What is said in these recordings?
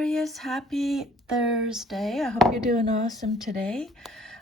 Aquarius, happy Thursday. I hope you're doing awesome today.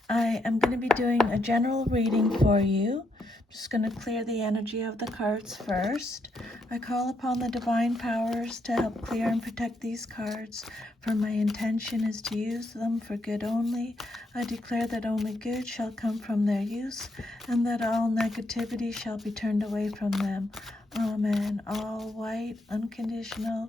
I am going to be doing a general reading for you. I'm just going to clear the energy of the cards first. I call upon the divine powers to help clear and protect these cards, for my intention is to use them for good only. I declare that only good shall come from their use, and that all negativity shall be turned away from them. Amen. All white, unconditional,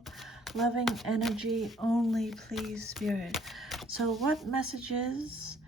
loving energy only, please, Spirit. So what messages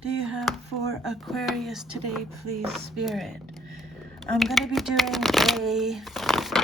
do you have for Aquarius today, please, Spirit? I'm going to be doing a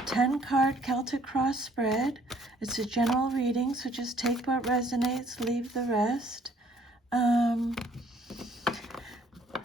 10-card Celtic cross spread. It's a general reading, so just take what resonates, leave the rest.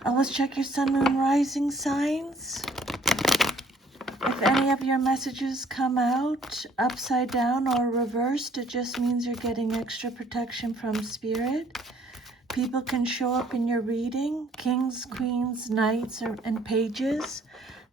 Let's check your sun, moon, rising signs. If any of your messages come out upside down or reversed, it just means you're getting extra protection from Spirit. People can show up in your reading, kings, queens, knights, and pages.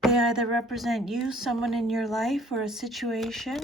They either represent you, someone in your life, or a situation.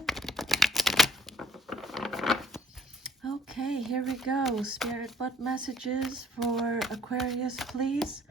Okay, here we go. Spirit, what messages for Aquarius, please?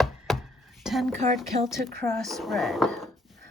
10-card Celtic cross spread.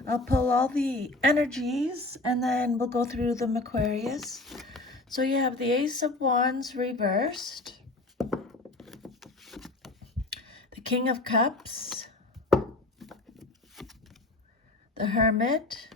I'll pull all the energies and then we'll go through them, Aquarius. So you have the Ace of Wands reversed, the King of Cups, the Hermit,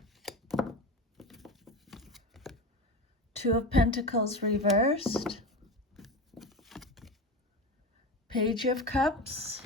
Two of Pentacles reversed, Page of Cups,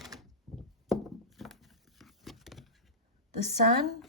the Sun,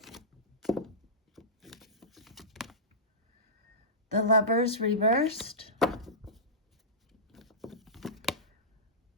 the Lovers reversed,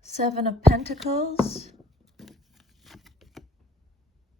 Seven of Pentacles,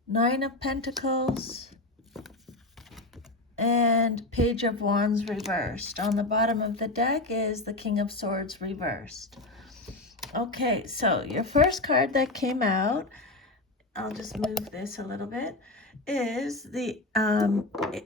Nine of Pentacles, and Page of Wands reversed. On the bottom of the deck is the King of Swords reversed. Okay, so your first card that came out, I'll just move this a little bit, is the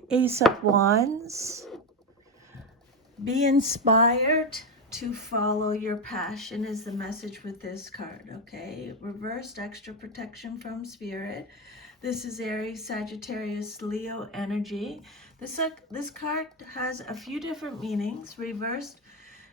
Ace of Wands. Be inspired to follow your passion is the message with this card, okay? Reversed, extra protection from Spirit. This is Aries, Sagittarius, Leo energy. This card has a few different meanings. Reversed,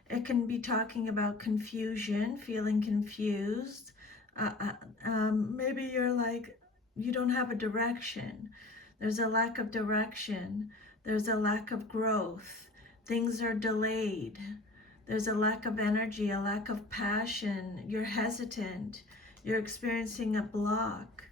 it can be talking about confusion, feeling confused. Maybe you're like, you don't have a direction. There's a lack of direction. There's a lack of growth. Things are delayed. There's a lack of energy, a lack of passion. You're hesitant. You're experiencing a block.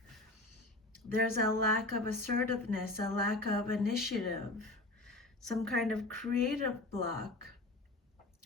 There's a lack of assertiveness, a lack of initiative, some kind of creative block,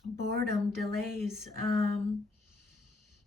boredom, delays,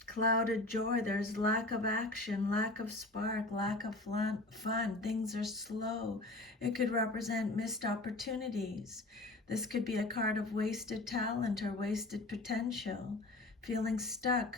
clouded joy. There's lack of action, lack of spark, lack of fun. Things are slow. It could represent missed opportunities. This could be a card of wasted talent or wasted potential, feeling stuck,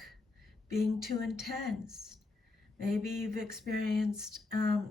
being too intense. Maybe you've experienced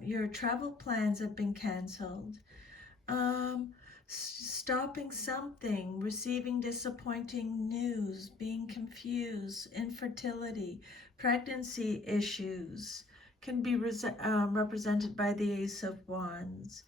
your travel plans have been canceled. Stopping something, receiving disappointing news, being confused, infertility, pregnancy issues can be represented by the Ace of Wands.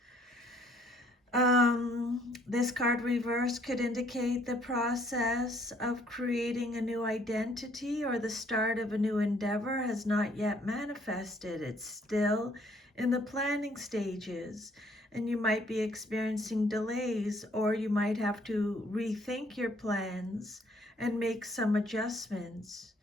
This card reverse could indicate the process of creating a new identity or the start of a new endeavor has not yet manifested. It's still in the planning stages, and you might be experiencing delays, or you might have to rethink your plans and make some adjustments.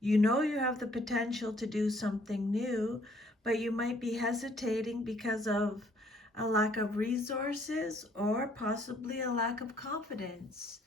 You know you have the potential to do something new, but you might be hesitating because of a lack of resources or possibly a lack of confidence.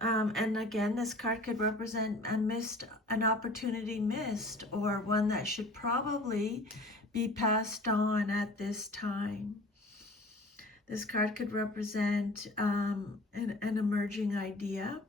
And again, this card could represent an opportunity missed, or one that should probably be passed on at this time. This card could represent an emerging idea.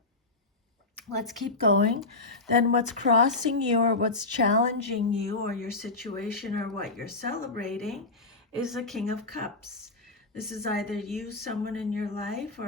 Let's keep going. Then what's crossing you, or what's challenging you, or your situation, or what you're celebrating is the King of Cups. This is either you, someone in your life,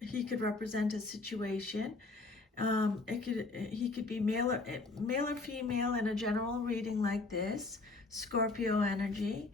he could represent a situation. He could be male or female in a general reading like this. Scorpio energy.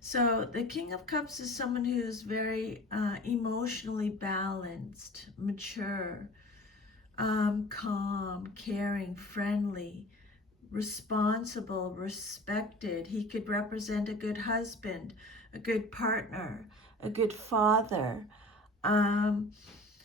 So the King of Cups is someone who's very emotionally balanced, mature, calm, caring, friendly, responsible, respected. He could represent a good husband, a good partner, a good father. Um,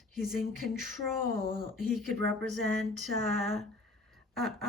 he's in control. He could represent a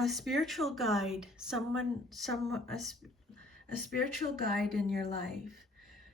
spiritual guide, a spiritual guide in your life.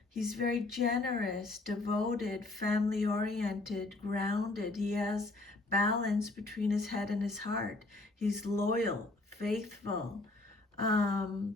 He's very generous, devoted, family oriented, grounded. He has balance between his head and his heart. He's loyal, faithful,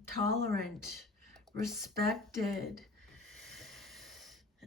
tolerant, respected.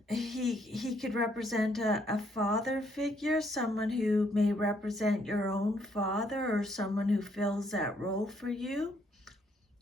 He could represent a father figure, someone who may represent your own father or someone who fills that role for you.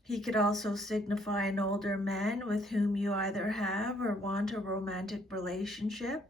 He could also signify an older man with whom you either have or want a romantic relationship.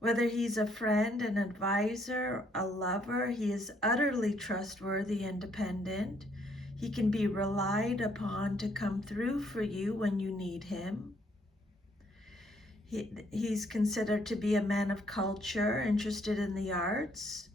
Whether he's a friend, an advisor, a lover, he is utterly trustworthy and dependent. He can be relied upon to come through for you when you need him. He's considered to be a man of culture, interested in the arts,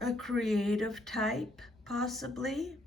a creative type, possibly.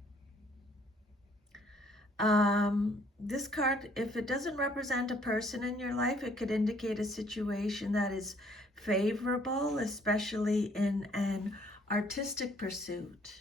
This card, if it doesn't represent a person in your life, it could indicate a situation that is favorable, especially in an artistic pursuit.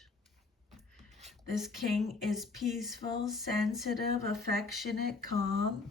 This king is peaceful, sensitive, affectionate, calm.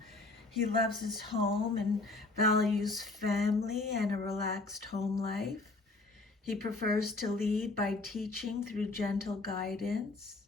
He loves his home and values family and a relaxed home life. He prefers to lead by teaching through gentle guidance.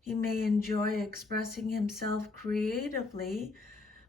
He may enjoy expressing himself creatively,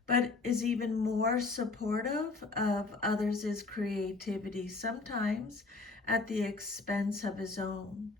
but is even more supportive of others' creativity, sometimes at the expense of his own.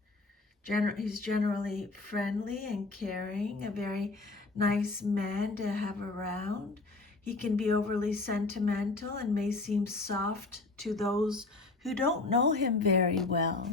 He's generally friendly and caring, a very nice man to have around. He can be overly sentimental and may seem soft to those who don't know him very well.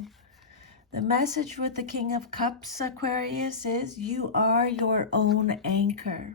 The message with the King of Cups, Aquarius, is you are your own anchor.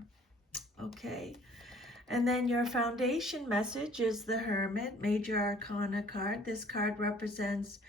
Okay. And then your foundation message is the Hermit, Major Arcana card. This card represents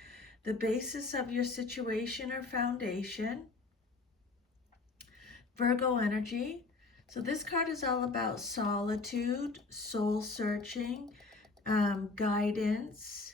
the basis of your situation or foundation. Virgo energy. So this card is all about solitude, soul searching, guidance.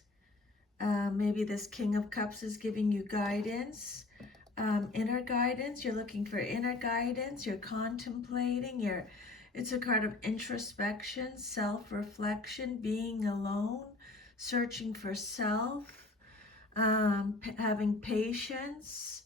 Maybe this King of Cups is giving you guidance, inner guidance. You're looking for inner guidance. You're contemplating. It's a card of introspection, self-reflection, being alone, searching for self, having patience.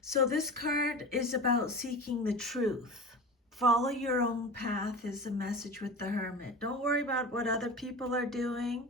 So this card is about seeking the truth. Follow your own path is the message with the Hermit. Don't worry about what other people are doing.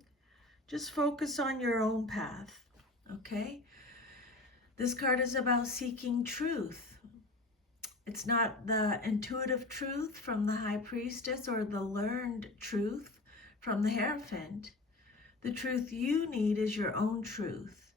Just focus on your own path, okay? This card is about seeking truth. It's not the intuitive truth from the High Priestess or the learned truth from the Hierophant. The truth you need is your own truth.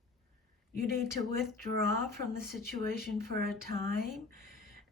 You need to withdraw from the situation for a time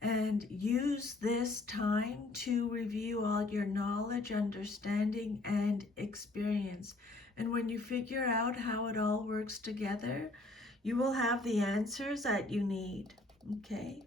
and use this time to review all your knowledge, understanding, and experience. And when you figure out how it all works together, you will have the answers that you need. Okay.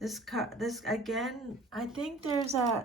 This again, I think there's a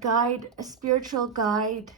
guide, a spiritual guide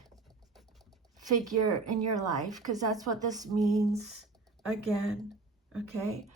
figure in your life, because that's what this means again. Okay.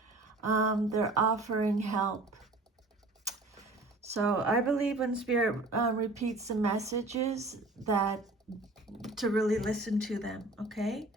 They're offering help. So I believe when Spirit repeats the messages that to really listen to them, okay?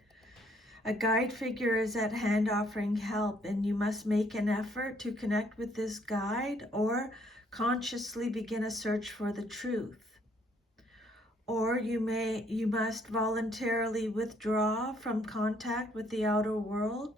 A guide figure is at hand offering help, and you must make an effort to connect with this guide or consciously begin a search for the truth. Or you must voluntarily withdraw from contact with the outer world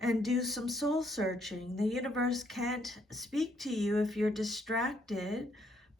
and do some soul searching. The universe can't speak to you if you're distracted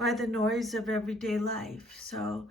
by the noise of everyday life. So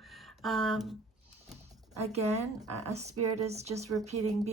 again, a spirit is just repeating,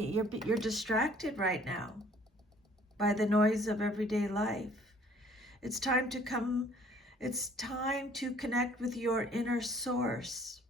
you're distracted right now by the noise of everyday life. It's time to connect with your inner source,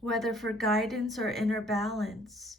whether for guidance or inner balance.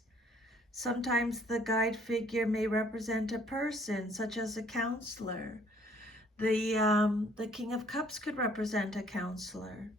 Sometimes the guide figure may represent a person, such as a counselor. The King of Cups could represent a counselor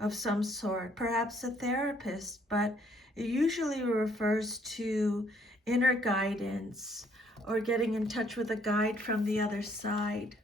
of some sort, perhaps a therapist, but it usually refers to inner guidance or getting in touch with a guide from the other side.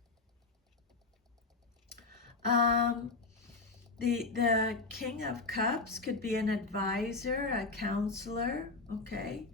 The King of Cups could be an advisor, a counselor, okay?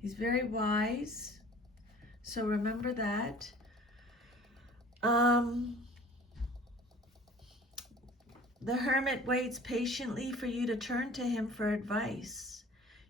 He's very wise, so remember that. The Hermit waits patiently for you to turn to him for advice.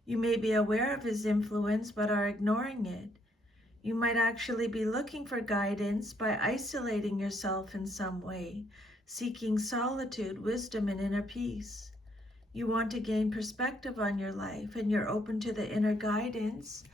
You may be aware of his influence but are ignoring it. You might actually be looking for guidance by isolating yourself in some way, seeking solitude, wisdom, and inner peace. You want to gain perspective on your life, and you're open to the inner guidance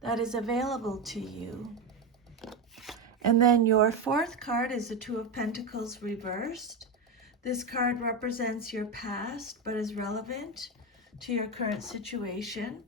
that is available to you. And then your fourth card is the Two of Pentacles reversed. This card represents your past, but is relevant to your current situation.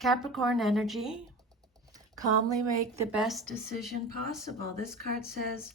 Capricorn energy. Calmly make the best decision possible. This card says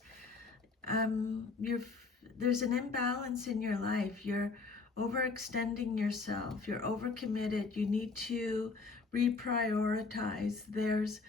there's an imbalance in your life. You're overextending yourself. You're overcommitted. You need to reprioritize. There's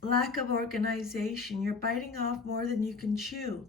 lack of organization. You're biting off more than you can chew.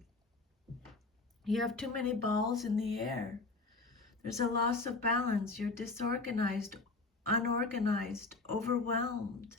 You have too many balls in the air. There's a loss of balance. You're disorganized, unorganized, overwhelmed.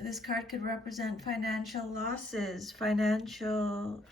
This card could represent financial losses, financial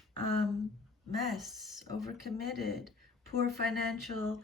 mess, overcommitted, poor financial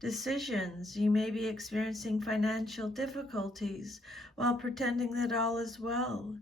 decisions. You may be experiencing financial difficulties while pretending that all is well.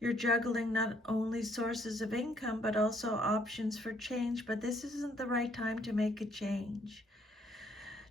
You're juggling not only sources of income, but also options for change, but this isn't the right time to make a change.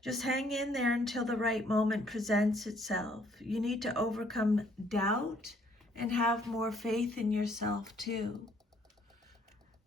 Just hang in there until the right moment presents itself. You need to overcome doubt and have more faith in yourself too.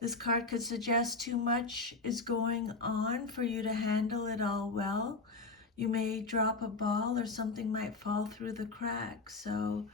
This card could suggest too much is going on for you to handle it all well. You may drop a ball or something might fall through the cracks. So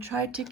try to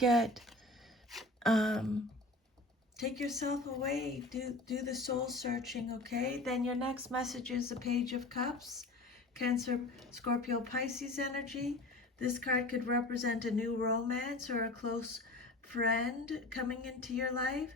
take yourself away, do the soul searching, okay? Then your next message is the Page of Cups, Cancer, Scorpio, Pisces energy. This card could represent a new romance or a close friend coming into your life,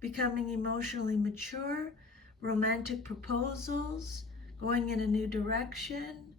becoming emotionally mature, romantic proposals, going in a new direction.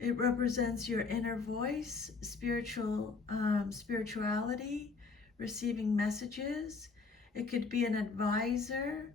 It represents your inner voice, spirituality, receiving messages. It could be an advisor.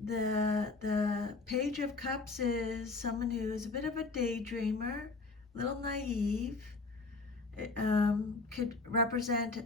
The Page of Cups is someone who is a bit of a daydreamer, a little naive. It could represent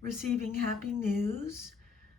receiving happy news.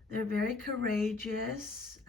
They're very courageous.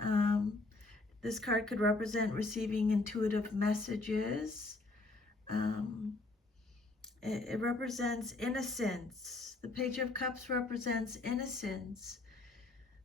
This card could represent receiving intuitive messages. It represents innocence. The Page of Cups represents innocence.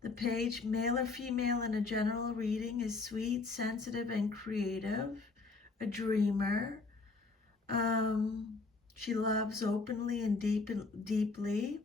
The page, male or female in a general reading, is sweet, sensitive, and creative, a dreamer. She loves openly and deeply.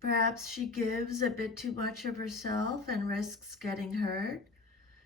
Perhaps she gives a bit too much of herself and risks getting hurt.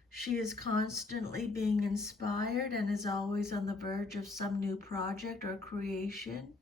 She is constantly being inspired and is always on the verge of some new project or creation.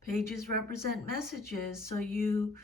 Pages represent messages, so you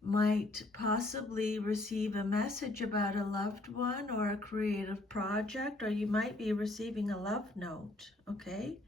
might possibly receive a message about a loved one or a creative project, or you might be receiving a love note, okay?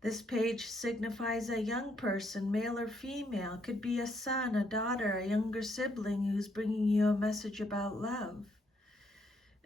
This page signifies a young person, male or female. Could be a son, a daughter, a younger sibling who's bringing you a message about love.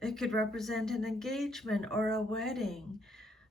It could represent an engagement or a wedding,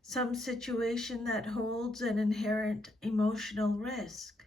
some situation that holds an inherent emotional risk.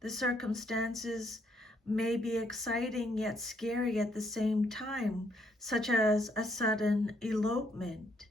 The circumstances may be exciting yet scary at the same time, such as a sudden elopement.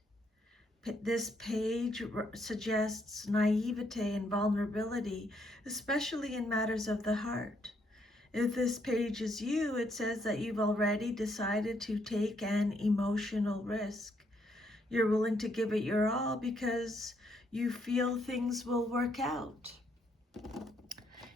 This page suggests naivete and vulnerability, especially in matters of the heart. If this page is you, it says that you've already decided to take an emotional risk. You're willing to give it your all because you feel things will work out.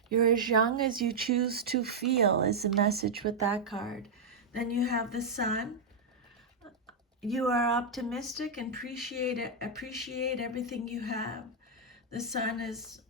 You're as young as you choose to feel is the message with that card. Then you have the Sun. You are optimistic and appreciate everything you have. The Sun is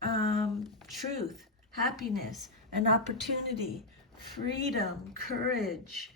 truth, happiness, an opportunity, freedom, courage,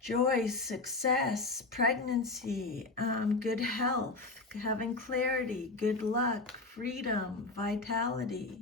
joy, success, pregnancy, good health, having clarity, good luck, freedom, vitality.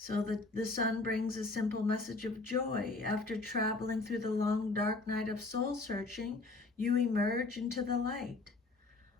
So the Sun brings a simple message of joy. After traveling through the long, dark night of soul searching, you emerge into the light.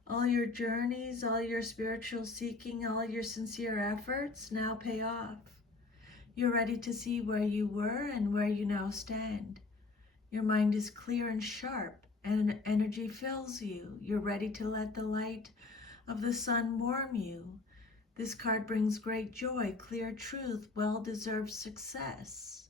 All your journeys, all your spiritual seeking, all your sincere efforts now pay off. You're ready to see where you were and where you now stand. Your mind is clear and sharp, and energy fills you. You're ready to let the light of the Sun warm you. This card brings great joy, clear truth, well-deserved success.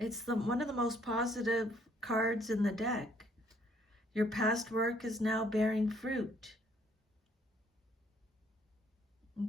It's one of the most positive cards in the deck. Your past work is now bearing fruit.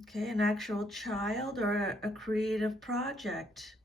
Okay, an actual child or a creative project.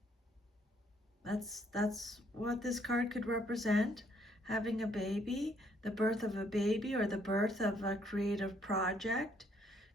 That's what this card could represent. Having a baby, the birth of a baby, or the birth of a creative project.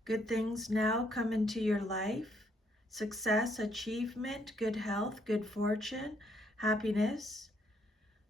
Good things now come into your life. Success, achievement, good health, good fortune, happiness.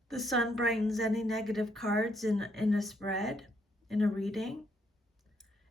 The Sun brightens any negative cards in a spread, in a reading.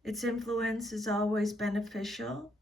Its influence is always beneficial.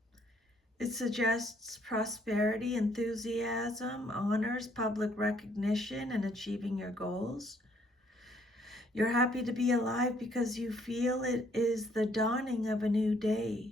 It suggests prosperity, enthusiasm, honors, public recognition, and achieving your goals. You're happy to be alive because you feel it is the dawning of a new day.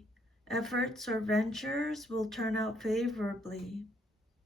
Efforts or ventures will turn out favorably.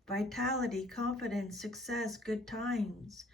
Vitality, confidence, success, good times.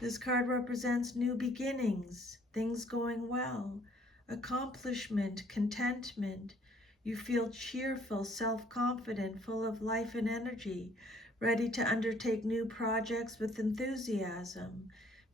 This card represents new beginnings, things going well, accomplishment, contentment. You feel cheerful, self-confident, full of life and energy, ready to undertake new projects with enthusiasm.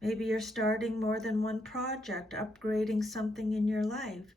Maybe you're starting more than one project, upgrading something in your life.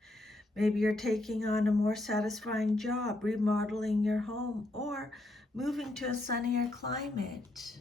Maybe you're taking on a more satisfying job, remodeling your home, or moving to a sunnier climate.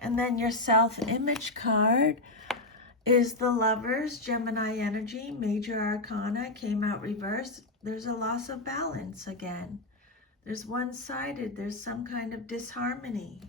And then your self-image card is the Lovers, Gemini energy, major arcana, came out reversed. There's a loss of balance again. There's one-sided, there's some kind of disharmony.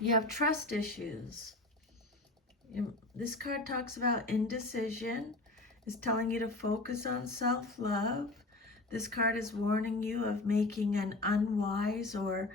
You have trust issues. This card talks about indecision. It's telling you to focus on self-love. This card is warning you of making an unwise or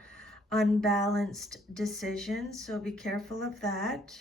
unbalanced decision, so be careful of that.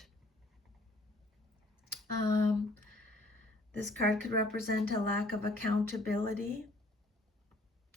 This card could represent a lack of accountability,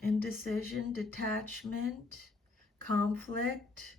indecision, detachment, conflict.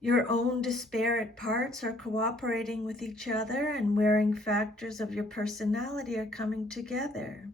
Your own disparate parts are cooperating with each other, and wearing factors of your personality are coming together.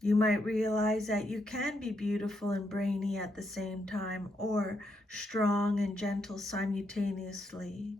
You might realize that you can be beautiful and brainy at the same time, or strong and gentle simultaneously.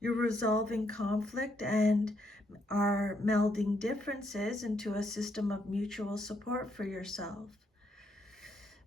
You're resolving conflict and are melding differences into a system of mutual support for yourself.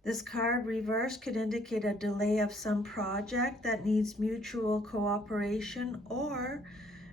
This card reversed could indicate a delay of some project that needs mutual cooperation, or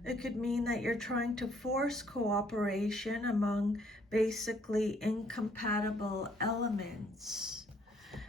it could mean that you're trying to force cooperation among basically incompatible elements.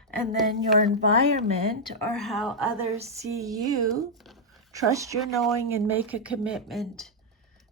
And then your environment, or how others see you. Trust your knowing and make a commitment,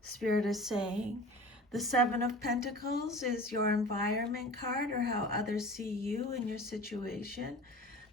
Spirit is saying. The Seven of Pentacles is your environment card, or how others see you in your situation.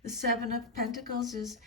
The Seven of Pentacles is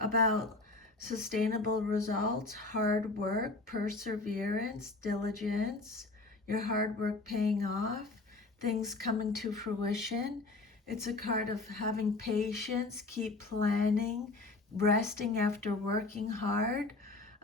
about sustainable results, hard work, perseverance, diligence, your hard work paying off. things coming to fruition. It's a card of having patience, keep planning, resting after working hard.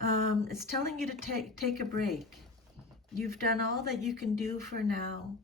It's telling you to take a break. You've done all that you can do for now.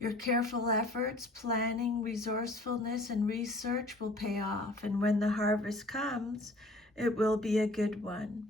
Your careful efforts, planning, resourcefulness, and research will pay off. And when the harvest comes, it will be a good one.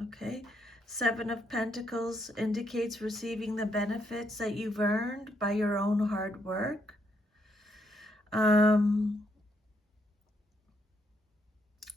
Okay? Seven of Pentacles indicates receiving the benefits that you've earned by your own hard work.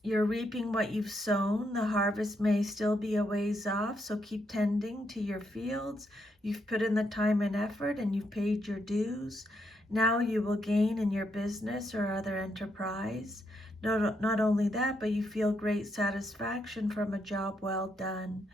You're reaping what you've sown. The harvest may still be a ways off, so keep tending to your fields. You've put in the time and effort and you've paid your dues. Now you will gain in your business or other enterprise. Not only that, but you feel great satisfaction from a job well done.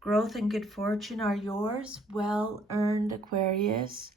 Growth and good fortune are yours. Well earned, Aquarius.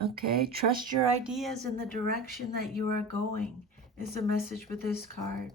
Okay, trust your ideas in the direction that you are going is the message with this card.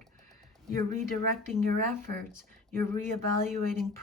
You're redirecting your efforts. You're reevaluating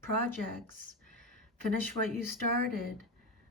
projects. Finish what you started.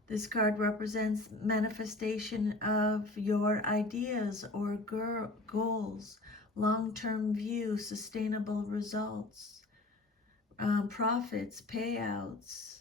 This card represents manifestation of your ideas or goals, long-term view, sustainable results, profits, payouts,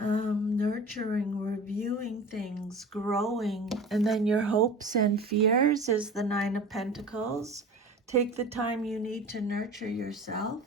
nurturing, reviewing things, growing. And then your hopes and fears is the Nine of Pentacles. Take the time you need to nurture yourself.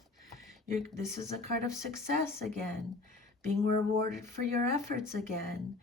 This is a card of success again, being rewarded for your efforts again,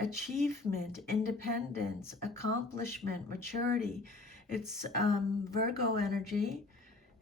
achievement, independence, accomplishment, maturity. It's Virgo energy.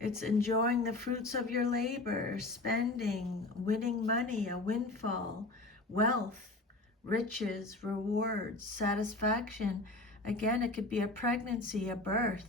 It's enjoying the fruits of your labor, spending, winning money, a windfall, wealth, riches, rewards, satisfaction. Again, it could be a pregnancy, a birth.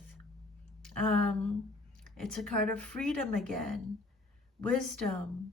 It's a card of freedom again, wisdom,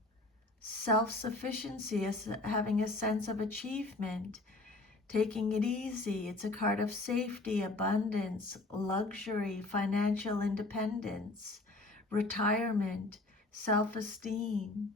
self-sufficiency, having a sense of achievement, taking it easy. It's a card of safety, abundance, luxury, financial independence, retirement, self-esteem.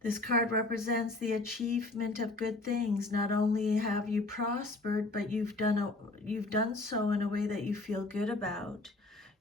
This card represents the achievement of good things. Not only have you prospered, but you've done so in a way that you feel good about.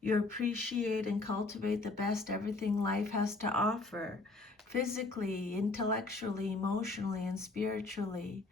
You appreciate and cultivate the best everything life has to offer, physically, intellectually, emotionally, and spiritually.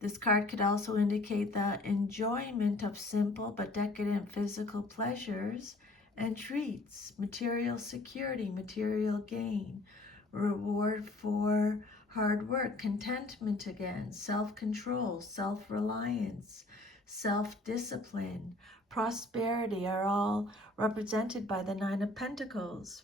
This card could also indicate the enjoyment of simple but decadent physical pleasures and treats, material security, material gain, reward for hard work, contentment again, self-control, self-reliance, self-discipline, prosperity are all represented by the Nine of Pentacles.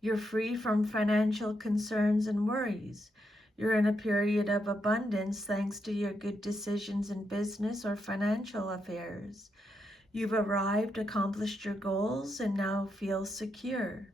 You're free from financial concerns and worries. You're in a period of abundance thanks to your good decisions in business or financial affairs. You've arrived, accomplished your goals, and now feel secure.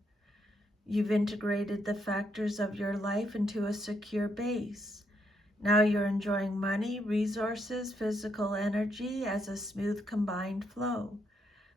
You've integrated the factors of your life into a secure base. Now you're enjoying money, resources, physical energy as a smooth combined flow.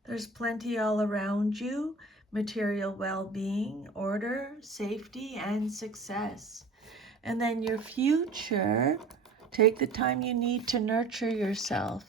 There's plenty all around you, material well-being, order, safety, and success. And then your future, take the time you need to nurture yourself.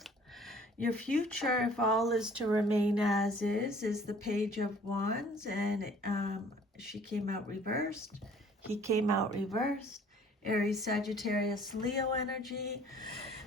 Your future, if all is to remain as is the Page of Wands, and she came out reversed. He came out reversed. Aries, Sagittarius, Leo energy.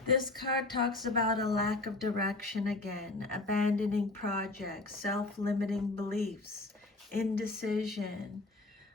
This card talks about a lack of direction again, abandoning projects, self-limiting beliefs, indecision,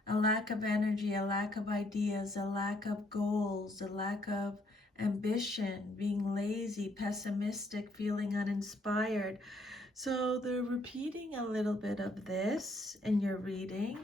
a lack of energy, a lack of ideas, a lack of goals, a lack of ambition, being lazy, pessimistic, feeling uninspired. So they're repeating a little bit of this in your reading.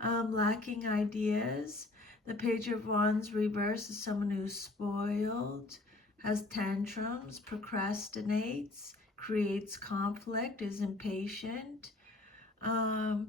Lacking ideas. The Page of Wands reverse is someone who's spoiled, has tantrums, procrastinates, creates conflict, is impatient,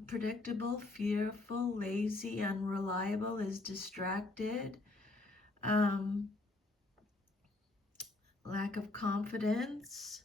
predictable, fearful, lazy, unreliable, is distracted, lack of confidence.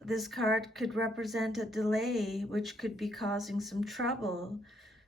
This card could represent a delay, which could be causing some trouble.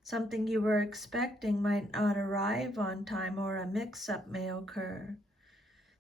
Something you were expecting might not arrive on time, or a mix-up may occur.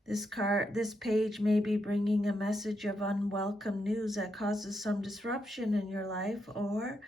This page may be bringing a message of unwelcome news that causes some disruption in your life or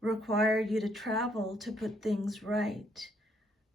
required you to travel to put things right.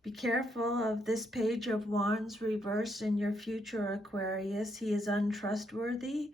Be careful of this page of wands reversed in your future, Aquarius. He is untrustworthy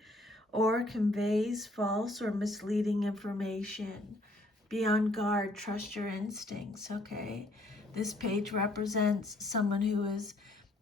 or conveys false or misleading information. Be on guard, trust your instincts, okay? This page represents someone who is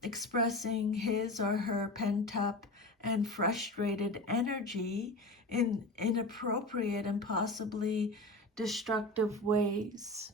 expressing his or her pent-up and frustrated energy in inappropriate and possibly destructive ways.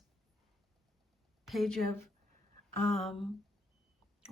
Page of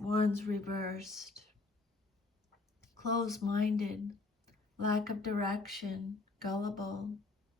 wands reversed. Closed-minded, lack of direction, gullible,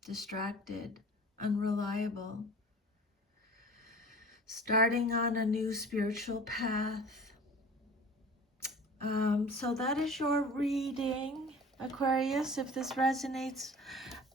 distracted, unreliable. Starting on a new spiritual path. So that is your reading, Aquarius. If this resonates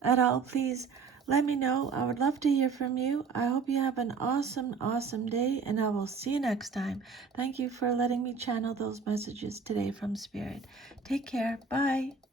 at all, please let me know. I would love to hear from you. I hope you have an awesome, awesome day, and I will see you next time. Thank you for letting me channel those messages today from Spirit. Take care. Bye.